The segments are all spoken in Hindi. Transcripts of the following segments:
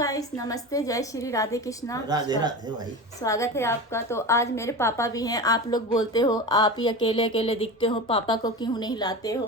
गाइस, नमस्ते, जय श्री राधे कृष्णा। राधे राधे भाई। स्वागत है आपका। तो आज मेरे पापा भी हैं। आप लोग बोलते हो आप ही अकेले अकेले दिखते हो, पापा को क्यों नहीं लाते हो।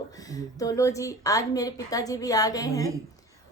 तो लो जी, आज मेरे पिताजी भी आ गए हैं।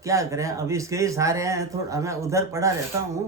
क्या करें, अब इसके सारे हैं, थोड़ा मैं उधर पड़ा रहता हूँ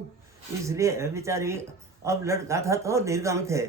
इसलिए बेचारी। अब लड़का था तो निर्गम थे,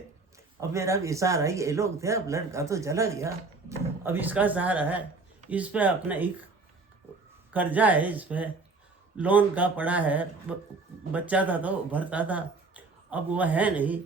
अब मेरा भी सहारा ये लोग थे। अब लड़का तो चला गया, अब इसका सहारा है। इस पे अपना एक कर्जा है, इस पे लोन का पड़ा है। बच्चा था तो भरता था, अब वह है नहीं।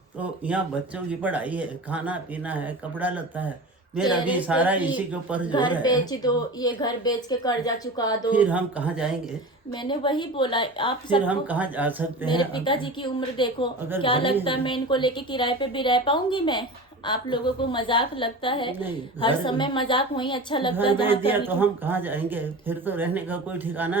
तो यहाँ बच्चों की पढ़ाई है, खाना पीना है, कपड़ा लगता है, मेरा भी सारा इसी के ऊपर जोर घर है। बेच दो, ये घर बेच के कर्जा चुका दो। फिर हम कहाँ जाएंगे? मैंने वही बोला आप फिर सबको। हम कहाँ जा सकते हैं? मेरे पिताजी की उम्र देखो, अगर क्या घर लगता है मैं इनको लेके किराए पे भी रह पाऊंगी? मैं आप लोगों को मजाक लगता है, नहीं, हर घर- समय मजाक वही अच्छा लगता घर है बेच जहाँ दिया कर तो हम कहाँ जाएंगे? फिर तो रहने का कोई ठिकाना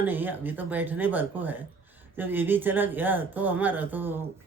नहीं है, अभी तो बैठने भर को है। जब ये भी चला गया तो हमारा तो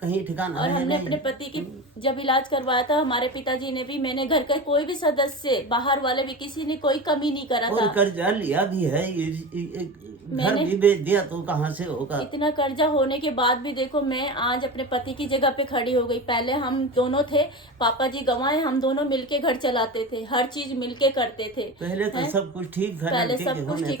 कहीं ठिकाना और है हमने नहीं। अपने पति की जब इलाज करवाया था, हमारे पिताजी ने भी, मैंने घर का कोई भी सदस्य, बाहर वाले भी, किसी ने कोई कमी नहीं करा और था। कर्जा लिया भी है, घर मैंने भी बेच दिया तो कहाँ से होगा? इतना कर्जा होने के बाद भी देखो, मैं आज अपने पति की जगह पे खड़ी हो गई। पहले हम दोनों थे, पापा जी गंवाए, हम दोनों मिलके घर चलाते थे, हर चीज मिलके करते थे। पहले तो सब कुछ ठीक था, पहले लड़के के सब कुछ होने ठीक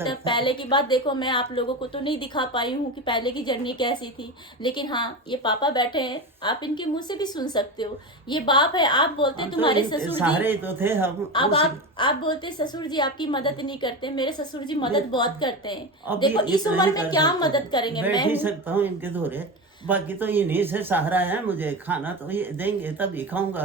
था। तक पहले की बात देखो, मैं आप लोगों को तो नहीं दिखा पाई हूँ कि पहले की जर्नी कैसी थी, लेकिन हाँ, ये पापा बैठे हैं, आप इनके मुंह से भी सुन सकते हो। ये बाप है, आप बोलते हम तुम्हारे तो ससुर सहारे जी, तो थे हम। अब आप बोलते ससुर जी आपकी मदद नहीं करते। मेरे ससुर जी मदद बहुत करते हैं। अब देखो ये इस तो उम्र नहीं में कर क्या सकता मदद हूँ। करेंगे। बैठ मैं ही हूँ, सकता हूँ इनके धोरे, बाकी तो इन्हीं से सहारा है। मुझे खाना तो ये देंगे तब ही खाऊंगा,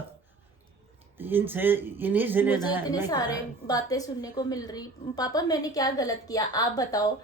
तो इनसे इन्हीं से लेना मुझे है। इतने मैं सारे क्या, बातें सुनने को मिल रही। पापा मैंने क्या गलत किया आप बताओ।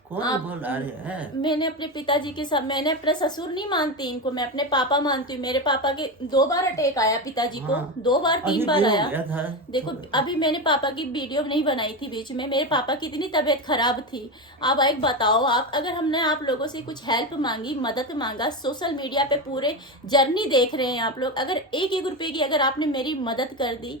कौन बोल रहे हैं? मैंने अपने पिताजी के साथ, मैंने अपने ससुर नहीं मानती इनको, मैं अपने पापा मानती हूँ। मेरे पापा के 2 बार अटैक आया पिताजी को, हाँ, 2 बार 3 अभी भी बार हो आया। गया था देखो अभी मैंने पापा की वीडियो नहीं बनाई थी बीच में, मेरे पापा की इतनी तबीयत खराब थी। अब एक बताओ आप, अगर हमने आप लोगों से कुछ हेल्प मांगी, मदद मांगा, सोशल मीडिया पे पूरे जर्नी देख रहे हैं आप लोग, अगर एक रुपए की अगर आपने मेरी मदद कर दी,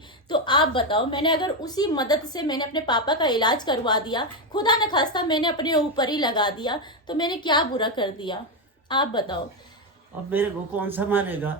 तो आप बताओ, मैंने अगर उसी मदद से मैंने अपने पापा का इलाज करवा दिया, खुदा न खास्ता मैंने अपने ऊपर ही लगा दिया, तो मैंने क्या बुरा कर दिया? आप बताओ। अब मेरे को कौन संभालेगा?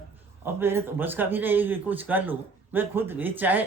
अब मेरे तो बस का भी नहीं कि कुछ कर लूँ। मैं खुद भी चाय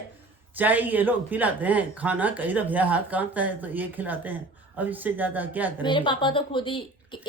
चाय ये लोग पिलाते हैं, खाना कहीं दफे हाथ कांपता है तो ये खिलाते हैं। अब इससे ज्यादा क्या करेंगे? मेरे पापा तो खुद ही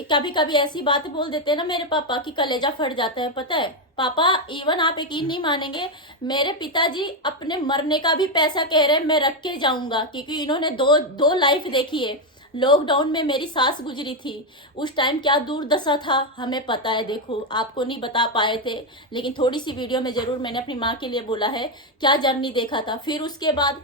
कभी कभी ऐसी बात बोल देते हैं ना मेरे पापा की कलेजा फट जाता है, पता है पापा। इवन आप यकीन नहीं मानेंगे, मेरे पिताजी अपने मरने का भी पैसा कह रहे हैं मैं रख के जाऊंगा, क्योंकि इन्होंने दो लाइफ देखी है। लॉकडाउन में मेरी सास गुजरी थी, उस टाइम क्या दुर्दशा था हमें पता है। देखो आपको नहीं बता पाए थे, लेकिन थोड़ी सी वीडियो में जरूर मैंने अपनी माँ के लिए बोला है क्या जर्नी देखा था। फिर उसके बाद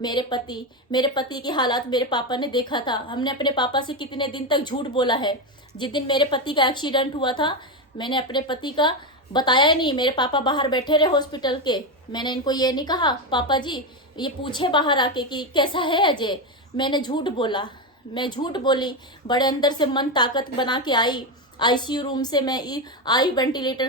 मेरे पति की हालात मेरे पापा ने देखा था। हमने अपने पापा से कितने दिन तक झूठ बोला है। जिस दिन मेरे पति का एक्सीडेंट हुआ था, मैंने अपने पति का बताया ही नहीं। मेरे पापा बाहर बैठे रहे हॉस्पिटल के, मैंने इनको ये नहीं कहा पापा जी ये पूछे बाहर आके कि कैसा है अजय। मैंने झूठ बोला, मैं झूठ बोली, बड़े अंदर से मन ताकत बना के आई। आईसीयू रूम से मैं आई, वेंटिलेटर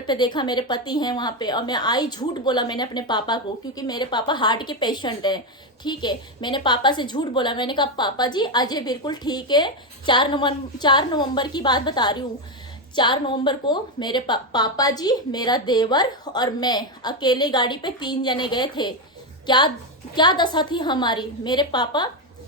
पे देखा मेरे पति हैं वहाँ पे, और मैं आई, झूठ बोला मैंने अपने पापा को, क्योंकि मेरे पापा हार्ट के पेशेंट हैं। ठीक है, मैंने पापा से झूठ बोला, मैंने कहा पापा जी अजय बिल्कुल ठीक है। 4 नवंबर की बात बता रही हूँ। 4 नवंबर को मेरे पापा जी, मेरा देवर और मैं अकेले गाड़ी पे 3 जने गए थे। क्या क्या दशा थी हमारी। मेरे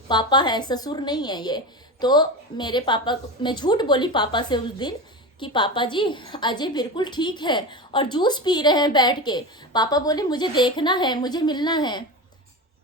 पापा है, ससुर नहीं है ये। तो मेरे पापा को मैं झूठ बोली पापा से उस दिन कि पापा जी अजय बिल्कुल ठीक है, और जूस पी रहे हैं बैठ के। पापा बोले मुझे देखना है, मुझे मिलना है।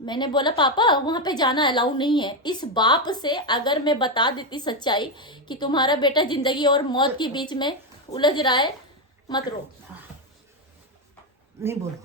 मैंने बोला पापा वहां पे जाना अलाउ नहीं है। इस बाप से अगर मैं बता देती सच्चाई कि तुम्हारा बेटा जिंदगी और मौत के बीच में उलझ रहा है, मत रो, नहीं बोलो,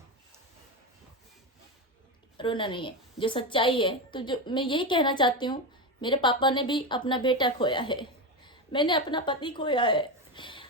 रोना नहीं है, जो सच्चाई है। तो जो मैं यही कहना चाहती हूँ, मेरे पापा ने भी अपना बेटा खोया है, मैंने अपना पति खोया है,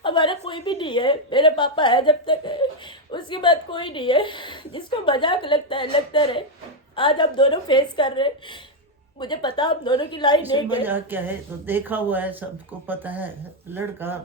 हमारा कोई भी नहीं है। मेरे पापा है जब तक है, उसके बाद कोई नहीं है। जिसको मजाक लगता है लगता रहे। आज आप दोनों फेस कर रहे, मुझे पता आप दोनों की लाइन इसमें एक है। मजाक क्या है? तो देखा हुआ है, सबको पता है। लड़का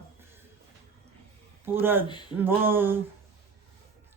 पूरा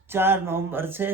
4 नवंबर से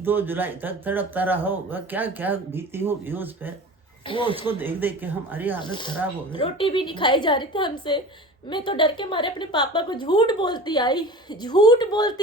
2 जुलाई तक तड़पता रहा होगा। क्या क्या बीती होगी उस पर, वो उसको देख देख के हमारी हालत खराब हो गई। रोटी भी नहीं खाई जा रही थी हमसे, मैं तो डर के मारे अपने पापा को झूठ बोलती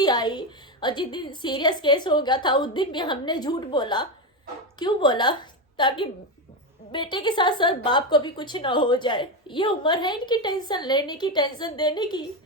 आई। और जिस दिन सीरियस केस हो गया था उस दिन भी हमने झूठ बोला। क्यों बोला? ताकि बेटे के साथ साथ बाप को भी कुछ ना हो जाए। ये उम्र है इनकी टेंशन लेने की, टेंशन देने की।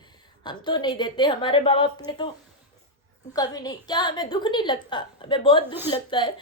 हम तो नहीं देते, हमारे बाप अपने तो कभी नहीं। क्या हमें दुख नहीं लगता? हमें बहुत दुख लगता है,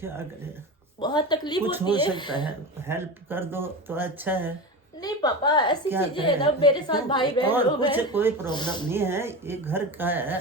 क्या करें, बहुत तकलीफ कुछ होती हो है। सकता है, हेल्प कर दो तो अच्छा है। नहीं पापा, ऐसी क्या चीजें है ना, करें, मेरे साथ क्यों? भाई बहन और लोग कुछ हैं। कोई प्रॉब्लम नहीं है, ये घर का है।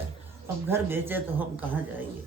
अब घर बेचे तो हम कहाँ जाएंगे?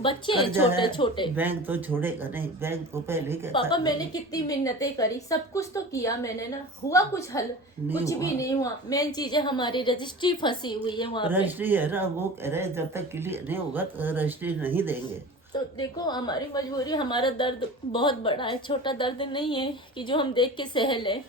बच्चे हैं कर्जा छोटे है, छोटे। बैंक तो छोड़ेगा नहीं, बैंक तो पहले कहता पापा है मैंने कितनी मिन्नतें करी, सब कुछ तो किया मैंने ना, हुआ कुछ हल? नहीं कुछ भी हुआ। नहीं हुआ। मेन चीज है हमारी रजिस्ट्री फंसी हुई है वहां पे। रजिस्ट्री है ना, वो कह रहे हैं जब तक क्लियर नहीं होगा तो रजिस्ट्री नहीं देंगे। तो देखो हमारी मजबूरी, हमारा दर्द बहुत बड़ा है, छोटा दर्द नहीं है कि जो हम देख के सह लें।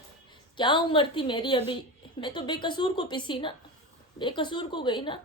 क्या उम्र थी मेरी अभी, मैं तो बेकसूर को पिसी ना, बेकसूर को गई ना।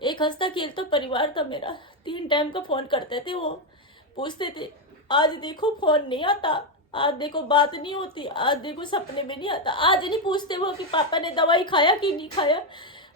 एक हंसता खेलता परिवार था मेरा, 3 टाइम का फोन करते थे, वो पूछते थे। आज देखो फोन नहीं आता, आज देखो बात नहीं होती, आज देखो सपने में नहीं आता। आज नहीं पूछते वो कि पापा ने दवाई खाया कि नहीं खाया,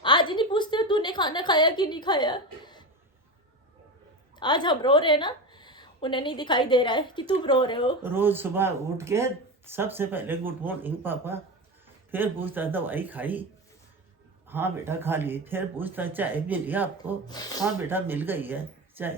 आज नहीं पूछते तूने खाना खाया कि नहीं खाया। आज हम रो रहे हैं ना, उन्हें नहीं दिखाई दे रहा है कि तुम रो रहे हो। रोज सुबह उठ के सबसे पहले गुड मॉर्निंग पापा, फिर पूछता दवाई खाई, हाँ बेटा खा ली, फिर पूछता चाय मिली आपको, हाँ बेटा मिल गई है चाय।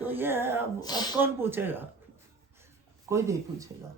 तो ये है, अब कौन पूछेगा? कोई नहीं पूछेगा,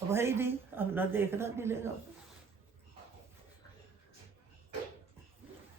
अब है ही नहीं, अब ना देखना मिलेगा।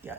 क्या,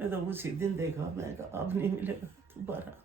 मैं तो उसी दिन देखा, मैं कहा अब नहीं मिलेगा दोबारा।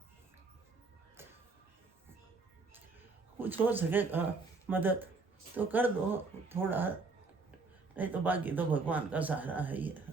कुछ हो सकेगा मदद तो कर दो थोड़ा, नहीं तो बाकी तो भगवान का सहारा है ही है।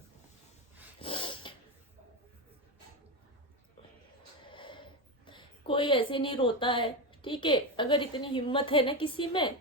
कोई ऐसे नहीं रोता है, ठीक है? अगर इतनी हिम्मत है ना किसी में,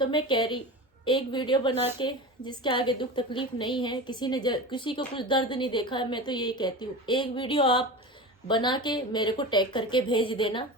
तो मैं कह रही एक वीडियो बना के, जिसके आगे दुख तकलीफ नहीं है, किसी को कुछ दर्द नहीं देखा है, मैं तो यही कहती हूँ एक वीडियो आप बना के मेरे को टैग करके भेज देना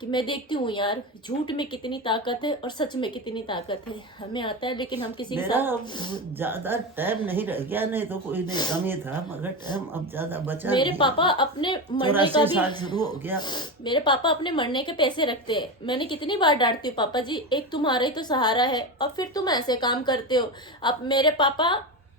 कि मैं देखती हूँ यार झूठ में कितनी ताकत है और सच में कितनी ताकत है। हमें आता है लेकिन हम किसी के मेरा साथ। अब ज्यादा टाइम नहीं रह गया, नहीं तो कोई नहीं कम ही था, मगर टाइम अब ज्यादा बचा मेरे नहीं। पापा अपने मरने का 84 भी, साल शुरू हो गया। मेरे पापा अपने मरने के पैसे रखते हैं। मैंने कितनी बार डांटती हूँ, पापा जी एक तुम्हारा ही तो सहारा है और फिर तुम ऐसे काम करते हो। अब मेरे पापा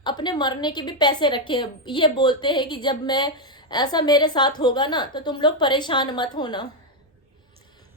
अपने मरने के भी पैसे रखे हैं, ये बोलते हैं कि जब मैं ऐसा मेरे साथ होगा ना तो तुम लोग परेशान मत होना,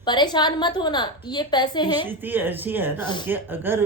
परेशान मत होना, ये पैसे हैं। स्थिति ऐसी है ना कि अगर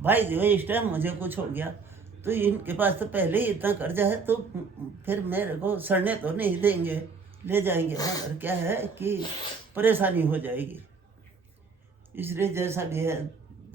भाई जो इस टाइम मुझे कुछ हो गया तो इनके पास तो पहले ही इतना कर्जा है, तो फिर मेरे को सड़ने तो नहीं देंगे, ले जाएंगे, मगर क्या है कि परेशानी हो जाएगी। इसलिए जैसा भी है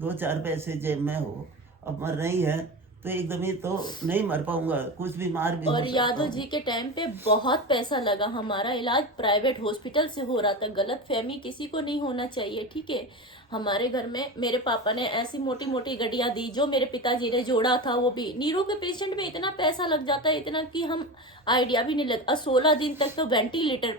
2-4 पैसे जेब में हो, अब मर रही है तो एकदम ही तो नहीं मर पाऊंगा, कुछ बीमार भी हो और सकता यादव हूँ। जी के टाइम पे बहुत पैसा लगा, हमारा इलाज प्राइवेट हॉस्पिटल से हो रहा था। गलत फहमी किसी को नहीं होना चाहिए, ठीक है? हमारे घर में मेरे पापा ने ऐसी मोटी मोटी गड्डियां दी, जो मेरे पिताजी ने जोड़ा था वो भी। नीरो के पेशेंट में इतना पैसा लग जाता है, इतना कि हम आइडिया भी नहीं लगा। 16 दिन तक तो वेंटिलेटर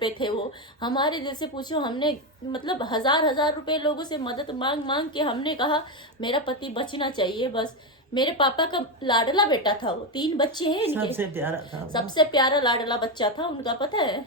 पे थे वो। हमारे दिल से पूछो, हमने मतलब हजार रुपए लोगों से मदद मांग मांग के हमने कहा मेरा पति बचना चाहिए बस। मेरे पापा का लाडला बेटा था वो, 3 बच्चे हैं इनके, सबसे प्यारा था वो। सबसे प्यारा लाडला बच्चा था उनका, पता है?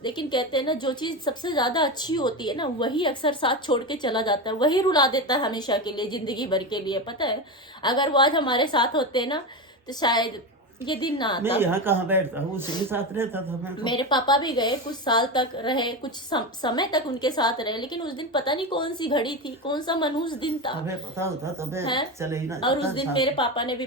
लेकिन कहते हैं ना जो चीज सबसे ज्यादा अच्छी होती है ना, वही अक्सर साथ छोड़ के चला जाता है, वही रुला देता है हमेशा के लिए, जिंदगी भर के लिए, पता है? अगर वो आज हमारे साथ होते ना तो शायद ये दिन ना मैं आता। यहाँ कहाँ बैठता हूँ, उसी के साथ रहता था मैं तो। मेरे पापा भी गए, कुछ साल तक रहे, कुछ समय तक उनके साथ रहे, लेकिन उस दिन पता नहीं कौन सी घड़ी थी, कौन सा मनहूस दिन था, हमें पता होता तो मैं है? चले ही ना और उस जाता दिन साथ। मेरे पापा ने भी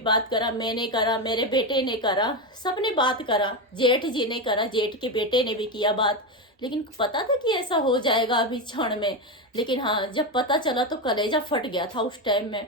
बात करा, मैंने करा, मेरे बेटे ने करा, सबने बात करा, जेठ जी ने करा, जेठ के बेटे ने भी किया बात। लेकिन पता था कि ऐसा हो जाएगा अभी क्षण में, लेकिन हाँ जब पता चला तो कलेजा फट गया था उस टाइम में।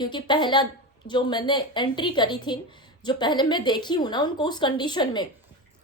क्योंकि पहला जो मैंने एंट्री करी थी, जो पहले मैं देखी हूँ ना उनको उस कंडीशन में,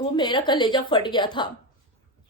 वो मेरा कलेजा फट गया था।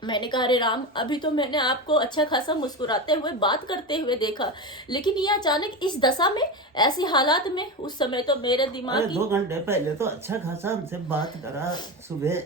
मैंने कहा अरे राम, अभी तो मैंने आपको अच्छा खासा मुस्कुराते हुए बात करते हुए देखा, लेकिन ये अचानक इस दशा में, ऐसी हालात में। उस समय तो मेरे दिमाग अरे की 2 घंटे पहले तो अच्छा खासा हमसे बात करा सुबह,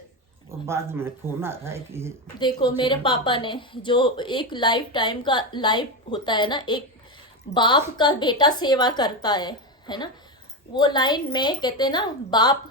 और बाद में फोन आ रहा है कि देखो मेरे पापा ने जो एक लाइफ टाइम का लाइफ होता है ना, एक बाप का बेटा सेवा करता है ना, वो लाइन में कहते हैं ना, बाप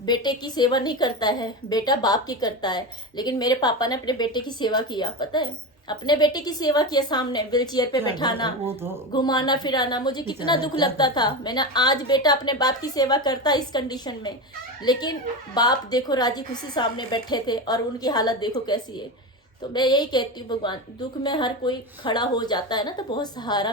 बेटे की सेवा नहीं करता है, बेटा बाप की करता है। लेकिन मेरे पापा ने अपने बेटे की सेवा किया, पता है, अपने बेटे की सेवा किया, सामने व्हील चेयर पे बैठाना, वो तो घुमाना फिराना। मुझे कितना दुख लगता था। मैंने आज बेटा अपने बाप की सेवा करता इस कंडीशन में, लेकिन बाप देखो राजी खुशी सामने बैठे थे और उनकी हालत देखो कैसी है। तो मैं यही कहती हूँ, भगवान, दुख में हर कोई खड़ा हो जाता है ना तो बहुत सहारा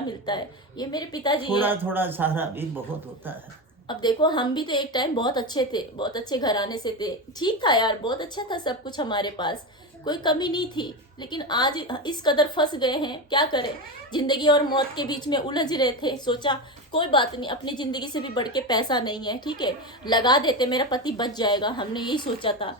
मिलता है। ये मेरे पिताजी थोड़ा हैं। थोड़ा सहारा भी बहुत होता है। अब देखो हम भी तो एक टाइम बहुत अच्छे थे, बहुत अच्छे घराने से थे, ठीक था यार, बहुत अच्छा था सब कुछ हमारे पास, कोई कमी नहीं थी। लेकिन आज इस कदर फंस गए हैं, क्या करें, जिंदगी और मौत के बीच में उलझ रहे थे। सोचा कोई बात नहीं, अपनी जिंदगी से भी बढ़ के पैसा नहीं है, ठीक है, लगा देते, मेरा पति बच जाएगा, हमने यही सोचा था।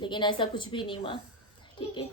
लेकिन ऐसा कुछ भी नहीं हुआ, ठीक है।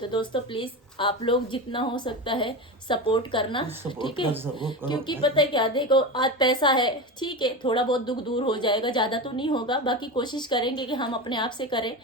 तो दोस्तों प्लीज़ आप लोग जितना हो सकता है सपोर्ट करना, ठीक है, क्योंकि पता है क्या, देखो आज पैसा है, ठीक है, थोड़ा बहुत दुख दूर हो जाएगा, ज़्यादा तो नहीं होगा, बाकी कोशिश करेंगे कि हम अपने आप से करें।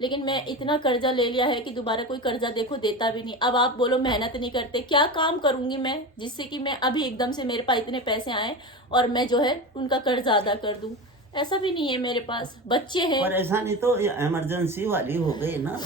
लेकिन मैं इतना कर्जा ले लिया है कि दोबारा कोई कर्जा देखो देता भी नहीं। अब आप बोलो मेहनत नहीं करते, क्या काम करूंगी मैं जिससे कि मैं अभी एकदम से मेरे पास इतने पैसे आए और मैं जो है उनका कर्जा अदा कर दूं? ऐसा भी नहीं है, मेरे पास बच्चे हैं। परेशानी तो इमरजेंसी वाली हो गई ना,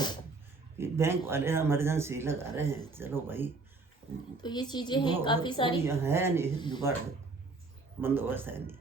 कि बैंक वाले इमरजेंसी लगा रहे हैं, चलो भाई। तो ये चीजें हैं काफी सारी। है नहीं जुगाड़, बंदोबस्त है नहीं।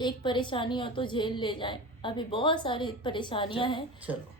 एक परेशानी हो तो झेल ले जाए, अभी बहुत सारी परेशानियां हैं, चलो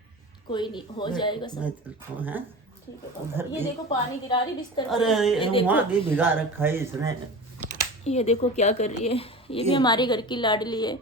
कोई नहीं, हो जाएगा सब। मैं चलता हूँ, हैं? ठीक है पापा। ये देखो पानी गिरा रही बिस्तर पे। अरे ये वहाँ देखो, भी भिगा रखा है इसने। ये देखो क्या कर रही है, ये भी हमारे घर की लाडली है।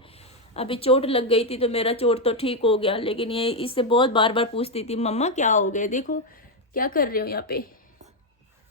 अभी चोट लग गई थी तो मेरा चोट तो ठीक हो गया, लेकिन ये इससे बहुत बार बार पूछती थी, मम्मा क्या हो गया, देखो क्या कर रहे हो यहाँ पे।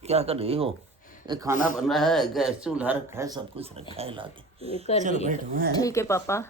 क्या कर रही हो? ये खाना बन रहा है, गैस चूल्हा रखा है, सब कुछ रखा है लाके। ये कर चलो रही है, बैठो, हैं? ठीक है पापा।